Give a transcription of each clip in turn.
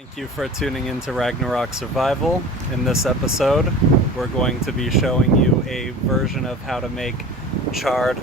Thank you for tuning into Ragnarok Survival. In this episode, we're going to be showing you a version of how to make charred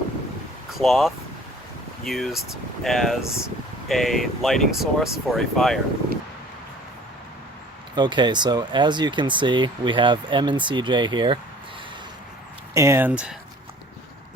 cloth used as a lighting source for a fire. Okay, so as you can see, we have M and CJ here, and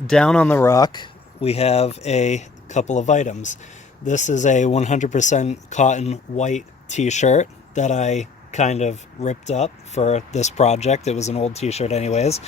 down on the rock we have a couple of items. This is a 100% cotton white t-shirt that I kind of ripped up for this project. It was an old t-shirt anyways.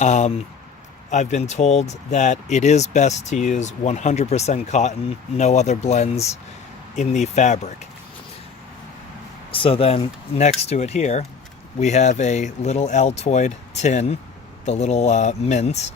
I've been told that it is best to use 100% cotton, no other blends in the fabric. So then next to it here, we have a little Altoid tin, the little mints,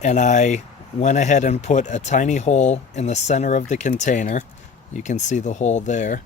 and I went ahead and put a tiny hole in the center of the container. You can see the hole there.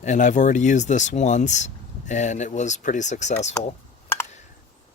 And I've already used this once, and it was pretty successful.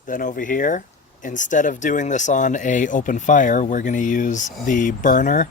Then over here, instead of doing this on a open fire, we're going to use the burner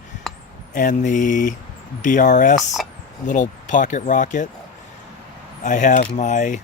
and the BRS little pocket rocket. I have my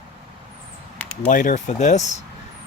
lighter for this,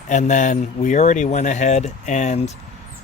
and then we already went ahead and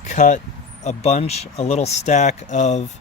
cut a little stack of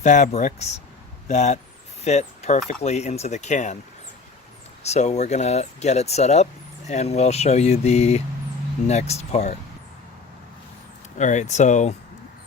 fabrics that fit perfectly into the can. So we're gonna get it set up and we'll show you the next part. Alright, so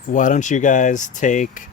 why don't you guys take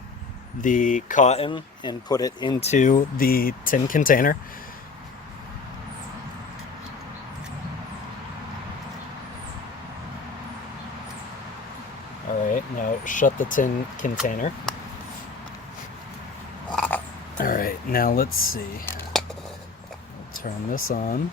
the cotton and put it into the tin container. Alright, now shut the tin container. Alright, now let's see. Turn this on.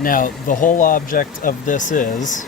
Now, the whole object of this is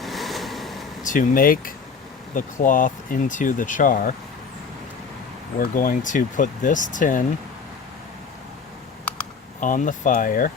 to make the cloth into the char. We're going to put this tin on the fire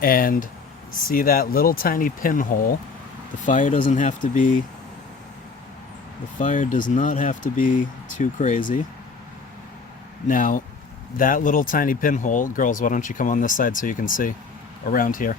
and see that little tiny pinhole. The fire does not have to be too crazy. Now, that little tiny pinhole, girls, why don't you come on this side so you can see around here.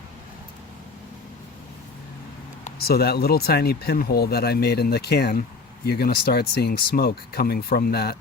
So that little tiny pinhole that I made in the can, you're going to start seeing smoke coming from that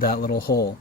little hole.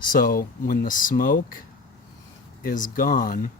So when the smoke is gone,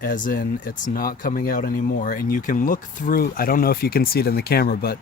as in it's not coming out anymore, and you can look through, I don't know if you can see it in the camera, but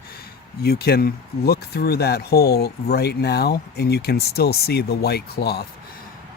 you can look through that hole right now and you can still see the white cloth,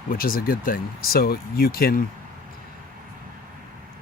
which is a good thing. So you can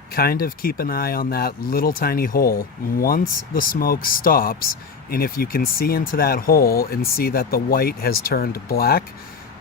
kind of keep an eye on that little tiny hole. Once the smoke stops, and if you can see into that hole and see that the white has turned black,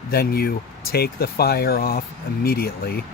then you take the fire off immediately.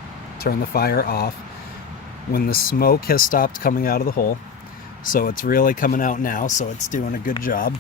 Turn the fire off when the smoke has stopped coming out of the hole. So it's really coming out now, so it's doing a good job.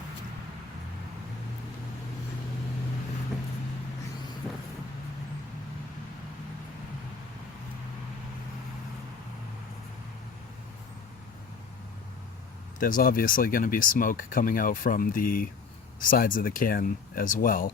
There's obviously going to be smoke coming out from the sides of the can as well,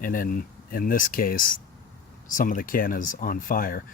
and in this case some of the can is on fire.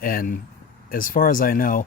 And as far as I know,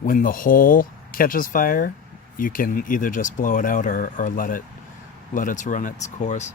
when the hole catches fire, you can either just blow it out or let it run its course.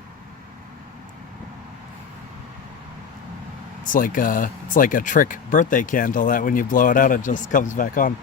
It's like a trick birthday candle that when you blow it out, it just comes back on.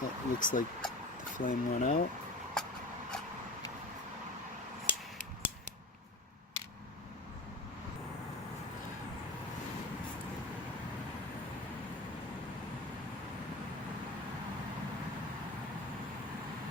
So it looks like the flame went out.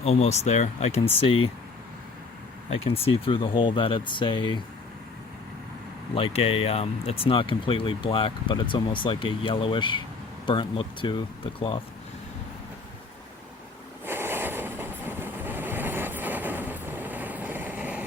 almost there. I can see through the hole that it's it's not completely black, but it's almost like a yellowish burnt look to the cloth.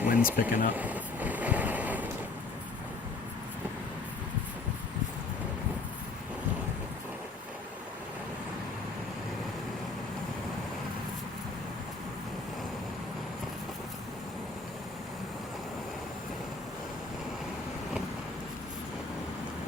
Wind's picking up.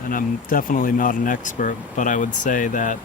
And I'm definitely not an expert, but I would say that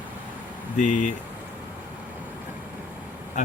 I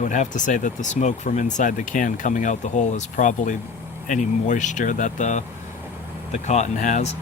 would have to say that the smoke from inside the can coming out the hole is probably any moisture that the cotton has.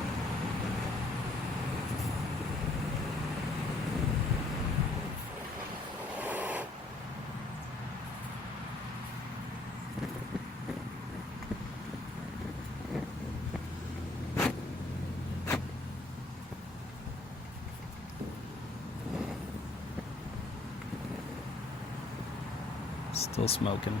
Still smoking.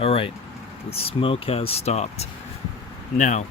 Alright, the smoke has stopped. Now,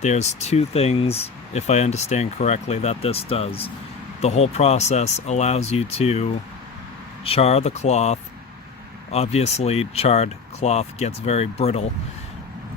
there's two things, if I understand correctly, that this does. The whole process allows you to char the cloth. Obviously, charred cloth gets very brittle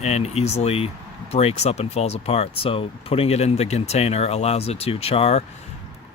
and easily breaks up and falls apart. So putting it in the container allows it to char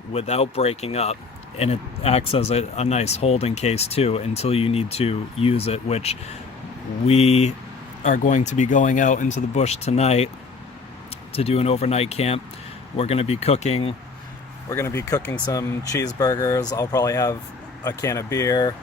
without breaking up, and it acts as a nice holding case too until you need to use it, which we are going to be going out into the bush tonight to do an overnight camp. We're going to be cooking some cheeseburgers. I'll probably have a can of beer,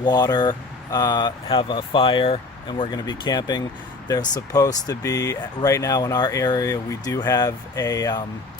water, have a fire, and we're going to be camping. There's supposed to be, right now in our area, we do have a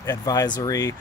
advisory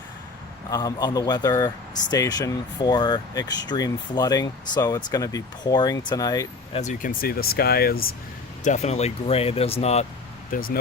on the weather station for extreme flooding, so it's going to be pouring tonight. As you can see, the sky is definitely gray. There's no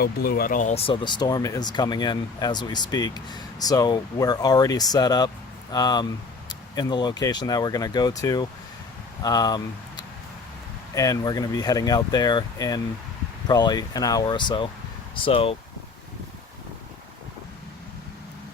blue at all, so the storm is coming in as we speak. So we're already set up in the location that we're going to go to, and we're going to be heading out there in probably an hour or so.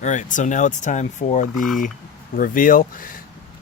Alright, so now it's time for the reveal.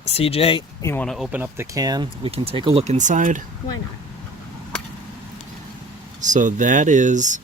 CJ, you want to open up the can? We can take a look inside. Why not? So that is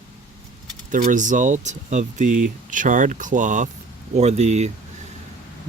the result of the charred cloth, or the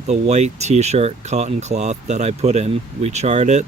white t-shirt cotton cloth that I put in. We charred it.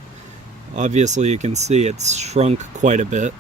Obviously you can see it's shrunk quite a bit,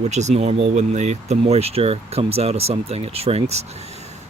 which is normal when the moisture comes out of something, it shrinks.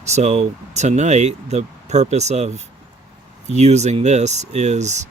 So tonight, the purpose of using this is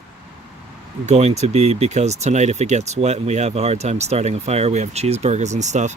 going to be, because tonight if it gets wet and we have a hard time starting a fire, we have cheeseburgers and stuff,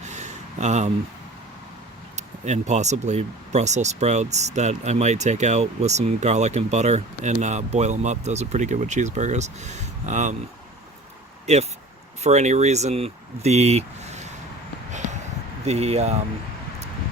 and possibly Brussels sprouts that I might take out with some garlic and butter and boil them up. Those are pretty good with cheeseburgers. If for any reason the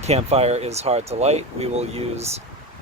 campfire is hard to light, we will use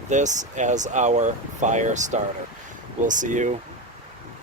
this as our fire starter. We'll see you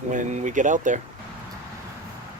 when we get out there.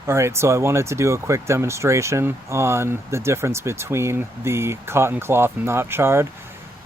Alright, so I wanted to do a quick demonstration on the difference between the cotton cloth not charred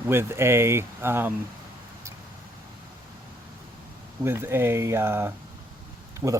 with a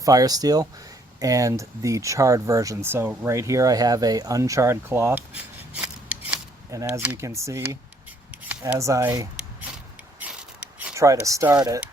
fire steel and the charred version. So right here I have a uncharred cloth, And as you can see, as I try to start it,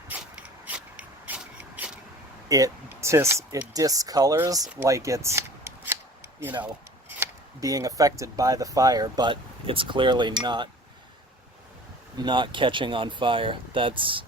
it discolors like it's, you know, being affected by the fire, but it's clearly not catching on fire. That's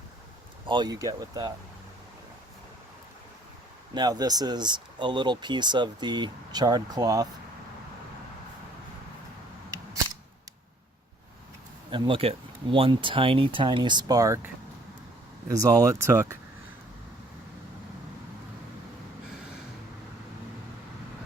all you get with that. Now this is a little piece of the charred cloth. And look at one tiny, tiny spark is all it took.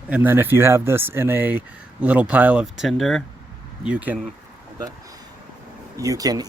And then if you have this in a little pile of tinder, you can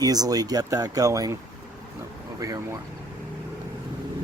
easily get that going. No, over here more.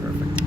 Perfect.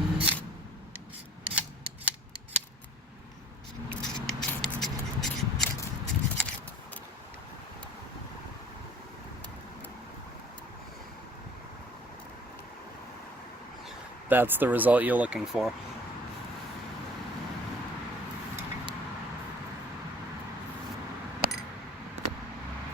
That's the result you're looking for.